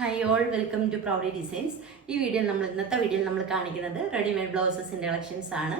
Hi all, welcome to Proudy designs. ഇന്നത്തെ വീഡിയോയിൽ നമ്മൾ കാണിക്കുന്നത് റെഡിമെയ്ഡ് ബ്ലൗസസിൻ്റെ കളക്ഷൻസ് ആണ്.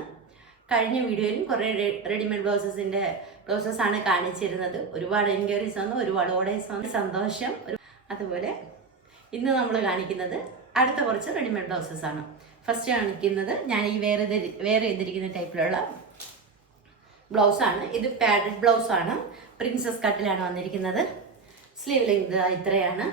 കഴിഞ്ഞ വീഡിയോയിലും കുറേ റെഡിമെയ്ഡ് ബ്ലൗസസാണ് കാണിച്ചിരുന്നത്. ഒരുപാട് എൻക്വയറീസ് വന്നു, ഒരുപാട് ഓർഡേഴ്സ് വന്നു, സന്തോഷം. അതുപോലെ ഇന്ന് നമ്മൾ കാണിക്കുന്നത് അടുത്ത കുറച്ച് റെഡിമെയ്ഡ് ബ്ലൗസസ് ആണ്. ഫസ്റ്റ് കാണിക്കുന്നത് ഞാൻ ഈ വേറെ ചെയ്തിരിക്കുന്ന ടൈപ്പിലുള്ള ബ്ലൗസാണ്. ഇത് പാഡഡ് ബ്ലൗസാണ്, പ്രിൻസസ് കട്ടിലാണ് വന്നിരിക്കുന്നത്. സ്ലീവ് ലെങ്ത് ഇത്രയാണ്.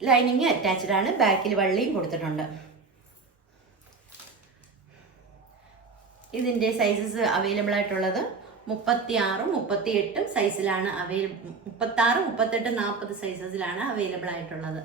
ലൈനിങ് അറ്റാച്ച്ഡ് ആണ്, ബാക്കിൽ വള്ളിയും കൊടുത്തിട്ടുണ്ട്. ഇതിൻ്റെ സൈസസ് അവൈലബിൾ ആയിട്ടുള്ളത് 36, 38 സൈസിലാണ് 36, 38, 40 സൈസസിലാണ് അവൈലബിൾ ആയിട്ടുള്ളത്.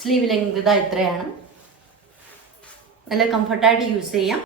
സ്ലീവ് ലെങ്ത് ഇത്രയാണ്. നല്ല കംഫർട്ടായിട്ട് യൂസ് ചെയ്യാം.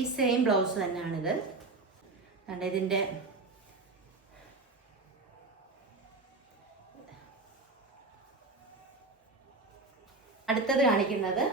ഈ സെയിം ബ്ലൗസ് തന്നെയാണിത്. ഇതിൻ്റെ അടുത്തത് കാണിക്കുന്നത്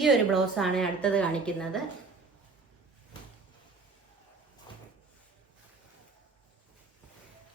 ഈ ഒരു ബ്ലൗസാണ് അടുത്തത് കാണിക്കുന്നത്.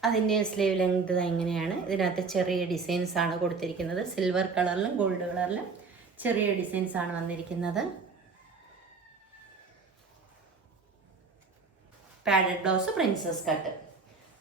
അതിൻ്റെ സ്ലീവ് ലെങ്ത് ഇങ്ങനെയാണ്. ഇതിനകത്ത് ചെറിയ ഡിസൈൻസ് ആണ് കൊടുത്തിരിക്കുന്നത്. സിൽവർ കളറിലും ഗോൾഡ് കളറിലും ചെറിയ ഡിസൈൻസ് ആണ് വന്നിരിക്കുന്നത്. Padded blouse, princess cut.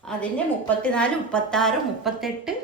അതിൻ്റെ 34, 36, 38,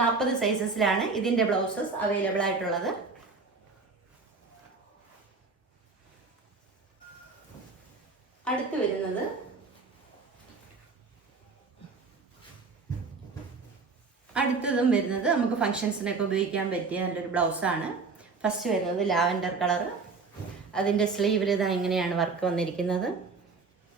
40 സൈസസിലാണ് ഇതിൻ്റെ ബ്ലൗസസ് അവൈലബിൾ ആയിട്ടുള്ളത്. അടുത്ത് വരുന്നത് നമുക്ക് ഫങ്ഷൻസിനൊക്കെ ഉപയോഗിക്കാൻ പറ്റിയ നല്ലൊരു ബ്ലൗസാണ്. ഫസ്റ്റ് വരുന്നത് ലാവൻഡർ കളർ. അതിൻ്റെ സ്ലീവിൽ ഇങ്ങനെയാണ് വർക്ക് വന്നിരിക്കുന്നത്.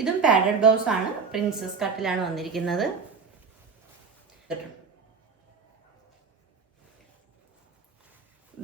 ഇതും പാഡഡ് ബ്ലൗസാണ്, പ്രിൻസസ് കട്ടിലാണ് വന്നിരിക്കുന്നത്.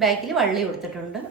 ബാക്കിൽ വള്ളി കൊടുത്തിട്ടുണ്ട്.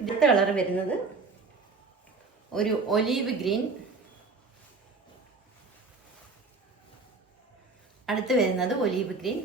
ഇതിൻ്റെ കളർ വരുന്നത് ഒരു ഒലീവ് ഗ്രീൻ. അടുത്ത് വരുന്നത് ഒലീവ് ഗ്രീൻ.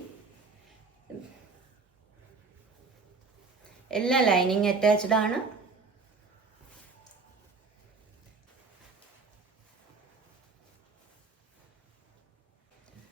എല്ലാം ലൈനിങ് അറ്റാച്ച്ഡ് ആണ്.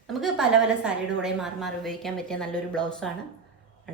നമുക്ക് പല പല സാരിയുടെ കൂടെ മാറി മാറി ഉപയോഗിക്കാൻ പറ്റിയ നല്ലൊരു ബ്ലൗസാണ്.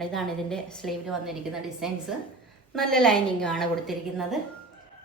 ഇതാണ് ഇതിൻ്റെ സ്ലീവിൽ വന്നിരിക്കുന്ന ഡിസൈൻസ്. നല്ല ലൈനിങ് ആണ് കൊടുത്തിരിക്കുന്നത്.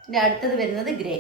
ഇതിൻ്റെ അടുത്തത് വരുന്നത് ഗ്രേ.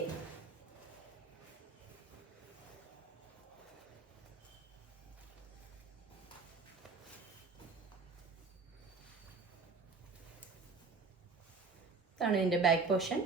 ഇതാണ് ഇതിൻ്റെ ബാക്ക് പോർഷൻ.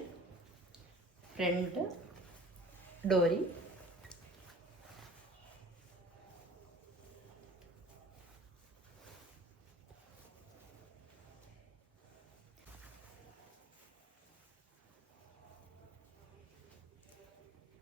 ഫ്രണ്ട് ഡോരി.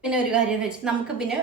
പിന്നെ ഒരു കാര്യം എന്ന് വെച്ചാൽ നമുക്ക് പിന്നെ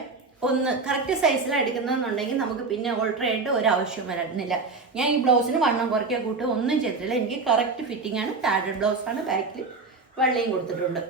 ഒന്ന് കറക്റ്റ് സൈസിലാണ് എടുക്കുന്നതെന്നുണ്ടെങ്കിൽ നമുക്ക് പിന്നെ ഓൾട്ടർ ആയിട്ട് ഒരാവശ്യം വരുന്നില്ല. ഞാൻ ഈ ബ്ലൗസിന് വണ്ണം കുറയ്ക്കുക കൂട്ടുക ഒന്നും ചെയ്തിട്ടില്ല. എനിക്ക് കറക്റ്റ് ഫിറ്റിംഗ് ആണ്. പാഡഡ് ബ്ലൗസാണ്, ബാക്കിൽ വള്ളിയും കൊടുത്തിട്ടുണ്ട്.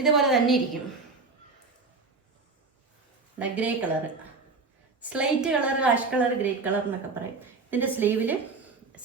ഇതുപോലെ തന്നെ ഇരിക്കും. Grey colour, slight colour, ash colour, grey colour എന്നൊക്കെ പറയും. ഇതിൻ്റെ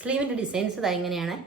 സ്ലീവിൻ്റെ ഡിസൈൻസ് ഇങ്ങനെയാണ്.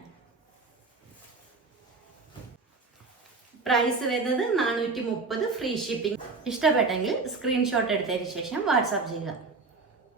പ്രൈസ് വരുന്നത് 430, ഫ്രീ ഷിപ്പിംഗ്. ഇഷ്ടപ്പെട്ടെങ്കിൽ സ്ക്രീൻഷോട്ട് എടുത്തതിന് ശേഷം വാട്സാപ്പ് ചെയ്യുക.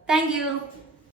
Thank you.